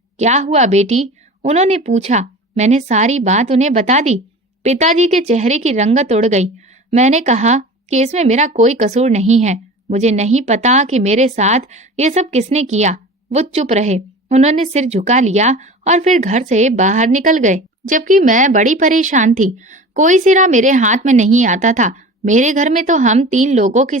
क्या हुआ बेटी? उन्होंने पूछा। मैंने सारी बात उन्हें बता दी। पिताजी के चेहरे की रंगत उड़ गई। मैंने कहा कि इसमें मेरा कोई कसूर नहीं है। मुझे नहीं पता कि मेरे साथ ये सब किसने किया। वो चुप रहे। उन्होंने सिर झुका लिया और फिर घर से बाहर निकल गए, जबकि मैं बड़ी परेशान थी। कोई सिरा मेरे हाथ में नहीं आता था। मेरे घर में तो हम 3 लोगों के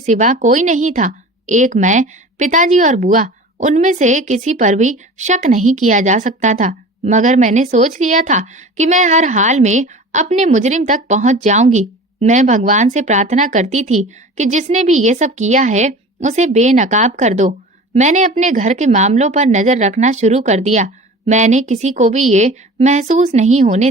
सिवा कोई नहीं था। एक मैं, पिताजी और बुआ। उनमें से किसी पर भी शक नहीं किया जा सकता था। मगर मैंने सोच लिया था कि मैं हर हाल में अपने मुजरिम तक पहुंच जाऊंगी। मैं भगवान से प्रार्थना करती थी कि जिसने भी ये सब किया है उसे बेनकाब कर दो। मैंने अपने घर के मामलों पर नजर रखना शुरू कर दिया। मैंने किसी को भी ये महसूस नहीं होने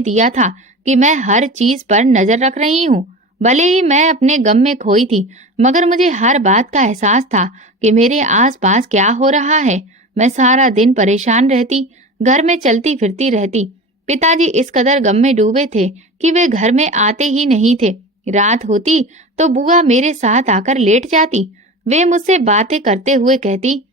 दिया था कि मैं हर चीज पर नजर रख रही हूँ। भले ही मैं अपने गम में खोई थी, मगर मुझे हर बात का एहसास था कि मेरे आसपास क्या हो रहा है। मैं सारा दिन परेशान रहती, घर में चलती फिरती रहती। पिताजी इस कदर गम में डूबे थे कि वे घर में आते ही नहीं थे। रात होती तो बुआ मेरे साथ आकर लेट जाती। वे मुझसे बातें करते हुए कहती,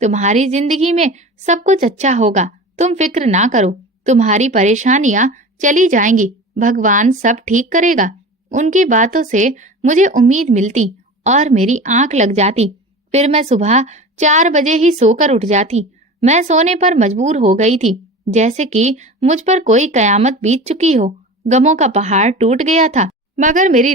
तुम्हारी जिंदगी में सब कुछ अच्छा होगा, तुम फिक्र ना करो, तुम्हारी परेशानियां चली जाएंगी, भगवान सब ठीक करेगा। उनकी बातों से मुझे उम्मीद मिलती और मेरी आंख लग जाती। फिर मैं सुबह 4 बजे ही सोकर उठ जाती। मैं सोने पर मजबूर हो गई थी, जैसे कि मुझ पर कोई कयामत बीत चुकी हो। गमों का पहाड़ टूट गया था। मगर मेरी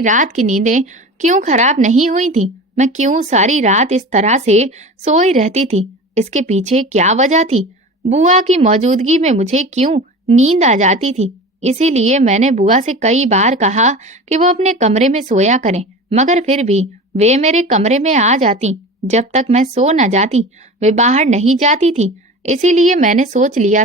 रात की नींदें क्यों खराब नहीं हुई थी? मैं क्यों सारी रात इस तरह से सोई रहती थी? इसके पीछे क्या वजह थी? बुआ की मौजूदगी में मुझे क्यों नींद आ जाती थी? इसीलिए मैंने बुआ से कई बार कहा कि वो अपने कमरे में सोया करें, मगर फिर भी वे मेरे कमरे में आ जाती। जब तक मैं सो न जाती वे बाहर नहीं जाती थी। इसीलिए मैंने सोच लिया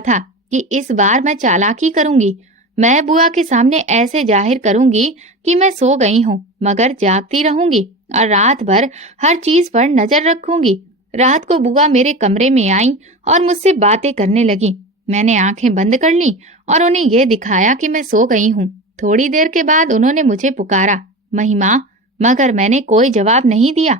था कि इस बार मैं चालाकी करूंगी। मैं बुआ के सामने ऐसे जाहिर करूंगी कि मैं सो गई हूँ, मगर जागती रहूंगी और रात भर हर चीज पर नजर रखूंगी। रात को बुआ मेरे कमरे में आई और मुझसे बातें करने लगी। मैंने आंखें बंद कर ली और उन्हें यह दिखाया कि मैं सो गई हूँ। थोड़ी देर के बाद उन्होंने मुझे पुकारा, महिमा, मगर मैंने कोई जवाब नहीं दिया।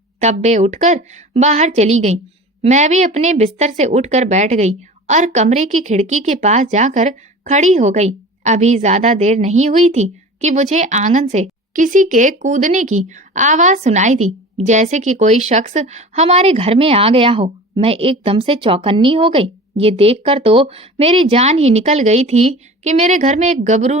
तब वे उठकर बाहर चली गईं। मैं भी अपने बिस्तर से उठकर बैठ गई और कमरे की खिड़की के पास जाकर खड़ी हो गई। अभी ज्यादा देर नहीं हुई थी कि मुझे आंगन से किसी के कूदने की आवाज सुनाई दी, जैसे कि कोई शख्स हमारे घर में आ गया हो। मैं एकदम से चौकन्नी हो गई। ये देखकर तो मेरी जान ही निकल गई थी कि मेरे घर में एक गबरू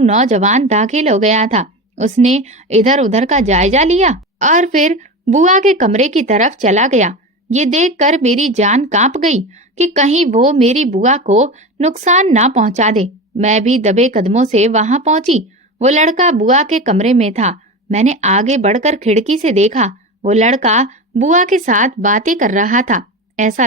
नौजवान दाखिल हो गया था। उसने इधर उधर का जायजा लिया और फिर बुआ के कमरे की तरफ चला गया। ये देखकर मेरी जान कांप गई कि कहीं वो मेरी बुआ को नुकसान ना पहुंचा दे। मैं भी दबे कदमों से वहां पहुंची। वो लड़का बुआ के कमरे में था। मैंने आगे बढ़कर खिड़की से देखा। वो लड़का बुआ के साथ बातें कर रहा था। ऐसा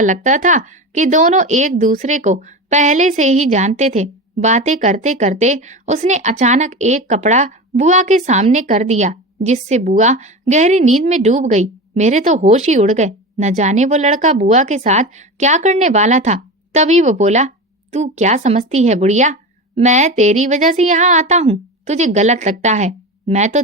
लगता था कि दोनों एक दूसरे को पहले से ही जानते थे। बातें करते करते उसने अचानक एक कपड़ा बुआ के सामने कर दिया, जिससे बुआ गहरी नींद में डूब गई। मेरे तो होश ही उड़ गए। न जाने वो लड़का बुआ के साथ क्या करने वाला था। तभी वो बोला, तू क्या समझती है बुढ़िया, मैं तेरी वजह से यहाँ आता हूँ। तुझे गलत लगता है। मैं तो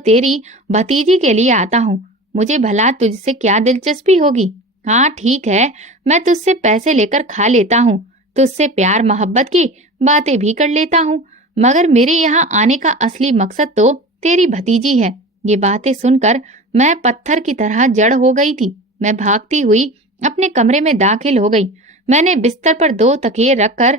तेरी भतीजी के लिए आता हूँ। मुझे भला तुझसे क्या दिलचस्पी होगी? हाँ ठीक है, मैं तुझसे पैसे लेकर खा लेता हूँ, तुझसे प्यार मोहब्बत की बातें भी कर लेता हूँ, मगर मेरे यहाँ आने का असली मकसद तो तेरी भतीजी है। ये बातें सुनकर मैं पत्थर की तरह जड़ हो गई थी। मैं भागती हुई अपने कमरे में दाखिल हो गई। मैंने बिस्तर पर 2 तकिए रखकर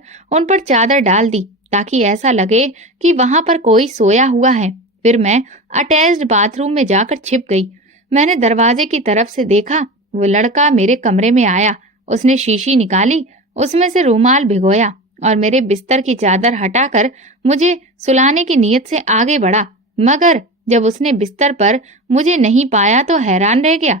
उन पर चादर डाल दी, ताकि ऐसा लगे कि वहां पर कोई सोया हुआ है। फिर मैं अटैच्ड बाथरूम में जाकर छिप गई। मैंने दरवाजे की तरफ से देखा। वो लड़का मेरे कमरे में आया। उसने शीशी निकाली, उसमें से रूमाल भिगोया और मेरे बिस्तर की चादर हटाकर मुझे सुलाने की नीयत से आगे बढ़ा। मगर जब उसने बिस्तर पर मुझे नहीं पाया तो हैरान रह गया।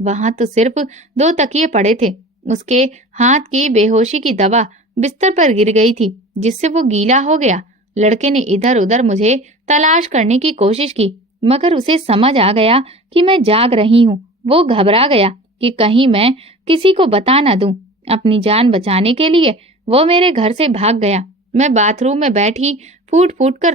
वहां तो सिर्फ 2 तकिए पड़े थे। उसके हाथ की बेहोशी की दवा बिस्तर पर गिर गई थी, जिससे वो गीला हो गया। लड़के ने इधर उधर मुझे तलाश करने की कोशिश की, मगर उसे समझ आ गया कि मैं जाग रही हूँ। वो घबरा गया कि कहीं मैं किसी को बता न दूं। अपनी जान बचाने के लिए वो मेरे घर से भाग गया। मैं बाथरूम में बैठी फूट फूट कर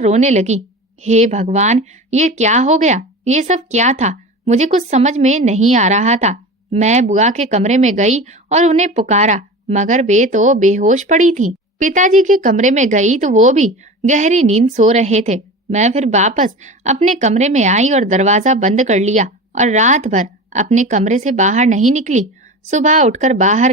रोने लगी। हे भगवान, ये क्या हो गया? ये सब क्या था? मुझे कुछ समझ में नहीं आ रहा था। मैं बुआ के कमरे में गई और उन्हें पुकारा, मगर वे तो बेहोश पड़ी थी। पिताजी के कमरे में गई तो वो भी गहरी नींद सो रहे थे। मैं फिर वापस अपने कमरे में आई और दरवाजा बंद कर लिया और रात भर अपने कमरे से बाहर नहीं निकली। सुबह उठकर बाहर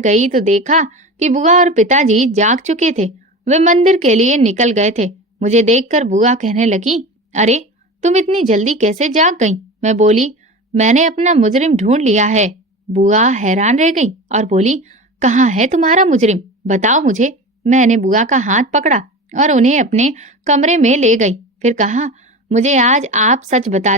गई तो देखा कि बुआ और पिताजी जाग चुके थे। वे मंदिर के लिए निकल गए थे। मुझे देखकर बुआ कहने लगी, अरे तुम इतनी जल्दी कैसे जाग गई? मैं बोली, मैंने अपना मुजरिम ढूंढ लिया है। बुआ हैरान रह गई और बोली, कहाँ है तुम्हारा मुजरिम? बताओ मुझे। मैंने बुआ का हाथ पकड़ा और उन्हें अपने कमरे में ले गई। फिर कहा, मुझे आज आप सच बता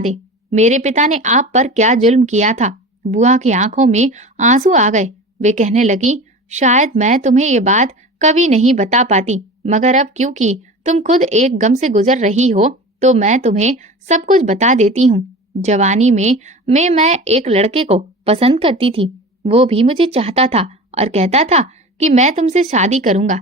दे, मेरे पिता ने आप पर क्या जुल्म किया था? बुआ की आंखों में आंसू आ गए। वे कहने लगी, शायद मैं तुम्हें ये बात कभी नहीं बता पाती, मगर अब क्योंकि तुम खुद एक गम से गुजर रही हो तो मैं तुम्हें सब कुछ बता देती हूँ। जवानी में मैं एक लड़के को पसंद करती थी। वो भी मुझे चाहता था और कहता था कि मैं तुमसे शादी करूंगा।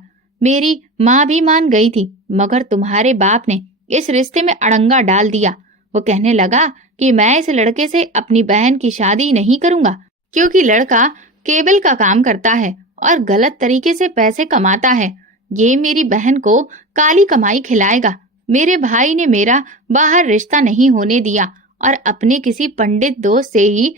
मेरी माँ भी मान गई थी, मगर तुम्हारे बाप ने इस रिश्ते में अड़ंगा डाल दिया। वो कहने लगा कि मैं इस लड़के से अपनी बहन की शादी नहीं करूंगा, क्योंकि लड़का केबल का काम करता है और गलत तरीके से पैसे कमाता है। ये मेरी बहन को काली कमाई खिलाएगा। मेरे भाई ने मेरा बाहर रिश्ता नहीं होने दिया और अपने किसी पंडित दोस्त से ही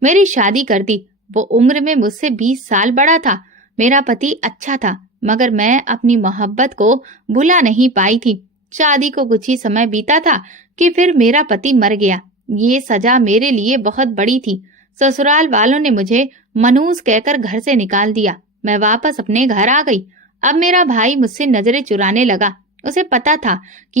मेरी शादी कर दी। वो उम्र में मुझसे 20 साल बड़ा था। मेरा पति अच्छा था, मगर मैं अपनी मोहब्बत को भुला नहीं पाई थी। शादी को कुछ ही समय बीता था कि फिर मेरा पति मर गया। ये सजा मेरे लिए बहुत बड़ी थी। ससुराल वालों ने मुझे मनूस कहकर घर से निकाल दिया। मैं वापस अपने घर आ गई। अब मेरा भाई मुझसे नजरें चुराने लगा। उसे पता था कि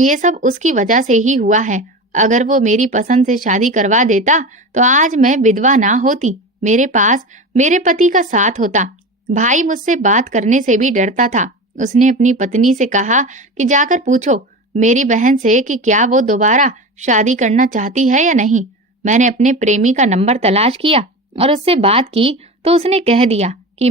ये सब उसकी वजह से ही हुआ है। अगर वो मेरी पसंद से शादी करवा देता तो आज मैं विधवा ना होती, मेरे पास मेरे पति का साथ होता। भाई मुझसे बात करने से भी डरता था। उसने अपनी पत्नी से कहा कि जाकर पूछो मेरी बहन से कि क्या वो दोबारा शादी करना चाहती है या नहीं। मैंने अपने प्रेमी का नंबर तलाश किया और उससे बात की तो उसने कह दिया कि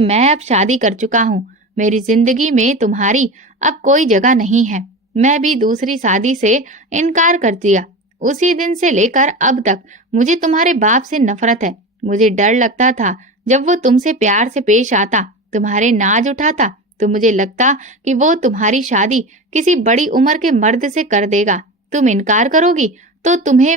मैं अब शादी कर चुका हूँ। मेरी जिंदगी में तुम्हारी अब कोई जगह नहीं है। मैं भी दूसरी शादी से इनकार कर दिया। उसी दिन से लेकर अब तक मुझे तुम्हारे बाप से नफरत है। मुझे डर लगता था जब वो तुमसे प्यार से पेश आता, तुम्हारे नाज उठाता, तो मुझे लगता कि वो तुम्हारी शादी किसी बड़ी उम्र के मर्द से कर देगा। तुम इनकार करोगी तो तुम्हें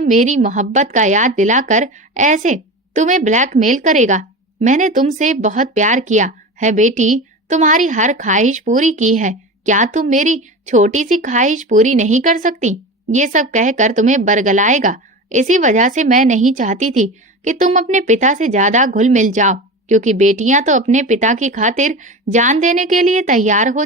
मेरी मोहब्बत का याद दिलाकर ऐसे तुम्हें ब्लैकमेल करेगा। मैंने तुमसे बहुत प्यार किया है बेटी, तुम्हारी हर ख्वाहिश पूरी की है। क्या तुम मेरी छोटी सी ख्वाहिश पूरी नहीं कर सकती? ये सब कहकर तुम्हें बरगलाएगा। इसी वजह से मैं नहीं चाहती थी कि तुम अपने पिता से ज्यादा घुल मिल जाओ, क्योंकि बेटियां तो अपने पिता की खातिर जान देने के लिए तैयार हो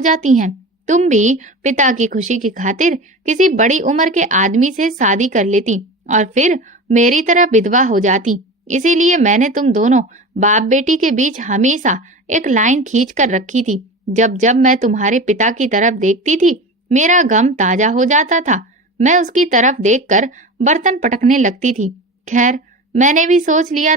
जाती हैं। तुम भी पिता की खुशी की खातिर किसी बड़ी उम्र के आदमी से शादी कर लेती और फिर मेरी तरह विधवा हो जाती। इसीलिए मैंने तुम दोनों बाप बेटी के बीच हमेशा एक लाइन खींच कर रखी थी। जब जब मैं तुम्हारे पिता की तरफ देखती थी, मेरा गम ताजा हो जाता था। मैं उसकी तरफ देखकर बर्तन पटकने लगती थी। खैर, मैंने भी सोच लिया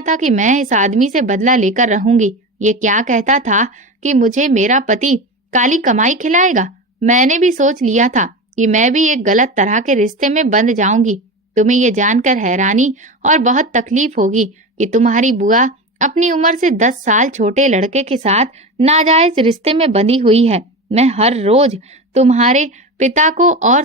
था कि मैं इस आदमी से बदला लेकर रहूंगी। ये क्या कहता था कि मुझे मेरा पति काली कमाई खिलाएगा। मैंने भी सोच लिया था कि मैं भी एक गलत तरह के रिश्ते में बंध जाऊंगी। तुम्हें ये जानकर हैरानी और बहुत तकलीफ होगी कि तुम्हारी बुआ अपनी उम्र से 10 साल छोटे लड़के के साथ नाजायज रिश्ते में बंधी हुई है। मैं हर रोज तुम्हारे पिता को और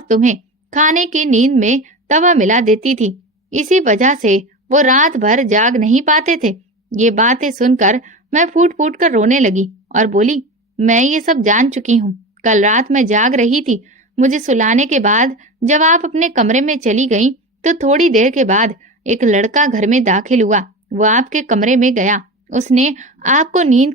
तुम्हें खाने की नींद में तवा मिला देती थी। इसी वजह से वो रात भर जाग नहीं पाते थे। ये बातें सुनकर मैं फूट फूट कर रोने लगी और बोली, मैं ये सब जान चुकी हूँ। कल रात मैं जाग रही थी। मुझे सुलाने के बाद जब आप अपने कमरे में चली गई तो थोड़ी देर के बाद एक लड़का घर में दाखिल हुआ। वो आपके कमरे में गया। उसने आपको नींद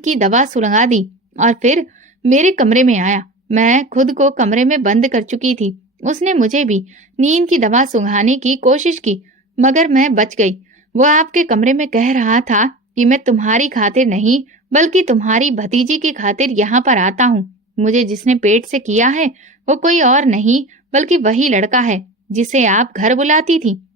की दवा सुलगा दी और फिर मेरे कमरे में आया। मैं खुद को कमरे में बंद कर चुकी थी। उसने मुझे भी नींद की दवा सुंघाने की कोशिश की, मगर मैं बच गई। वो आपके कमरे में कह रहा था कि मैं तुम्हारी खातिर नहीं बल्कि तुम्हारी भतीजी की खातिर यहाँ पर आता हूँ। मुझे जिसने पेट से किया है वो कोई और नहीं बल्कि वही लड़का है जिसे आप घर बुलाती थी।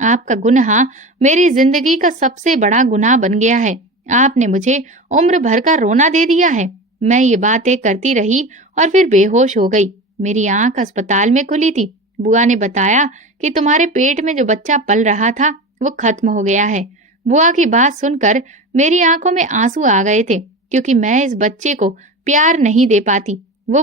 आपका गुनाह मेरी जिंदगी का सबसे बड़ा गुनाह बन गया है। आपने मुझे उम्र भर का रोना दे दिया है। मैं ये बातें करती रही और फिर बेहोश हो गई। मेरी आंख अस्पताल में खुली थी। बुआ ने बताया कि तुम्हारे पेट में जो बच्चा पल रहा था वो खत्म हो गया है। बुआ की बात सुनकर मेरी आंखों में आंसू आ गए थे, क्योंकि मैं इस बच्चे को प्यार नहीं दे पाती। वो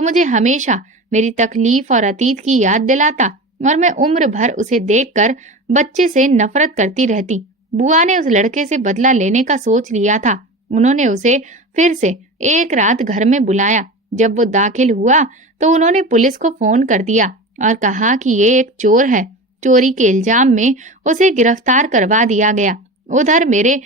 मुझे हमेशा मेरी तकलीफ और अतीत की याद दिलाता और मैं उम्र भर उसे देखकर बच्चे से नफरत करती रहती। बुआ ने उस लड़के से बदला लेने का सोच लिया था। उन्होंने उसे फिर से एक रात घर में बुलाया। जब वो दाखिल हुआ तो उन्होंने पुलिस को फोन कर दिया और कहा कि ये एक चोर है। चोरी के इल्जाम में उसे गिरफ्तार करवा दिया गया। उधर मेरे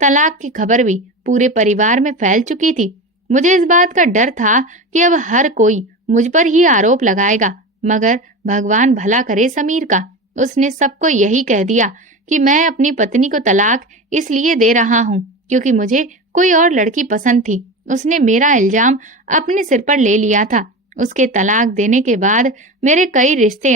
तलाक की खबर भी पूरे परिवार में फैल चुकी थी। मुझे इस बात का डर था कि अब हर कोई मुझ पर ही आरोप लगाएगा, मगर भगवान भला करे समीर का। उसने सबको यही कह दिया कि मैं अपनी पत्नी को तलाक इसलिए दे रहा हूँ क्योंकि मुझे कोई और लड़की पसंद थी। उसने मेरा इल्जाम अपने सिर पर ले लिया था। उसके तलाक देने के बाद मेरे कई रिश्ते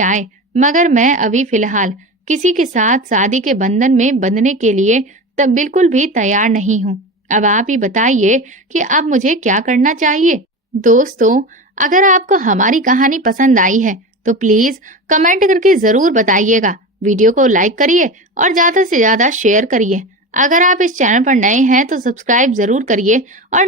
आए, मगर मैं अभी फिलहाल किसी के साथ शादी के बंधन में बंधने के लिए तब बिल्कुल भी तैयार नहीं हूँ। अब आप ही बताइए कि अब मुझे क्या करना चाहिए। दोस्तों, अगर आपको हमारी कहानी पसंद आई है तो प्लीज कमेंट करके जरूर बताइएगा। वीडियो को लाइक करिए और ज्यादा से ज्यादा शेयर करिए। अगर आप इस चैनल पर नए हैं तो सब्सक्राइब जरूर करिए और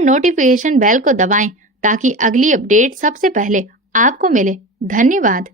नोटिफिकेशन बेल को दबाएं ताकि अगली अपडेट सबसे पहले आपको मिले। धन्यवाद।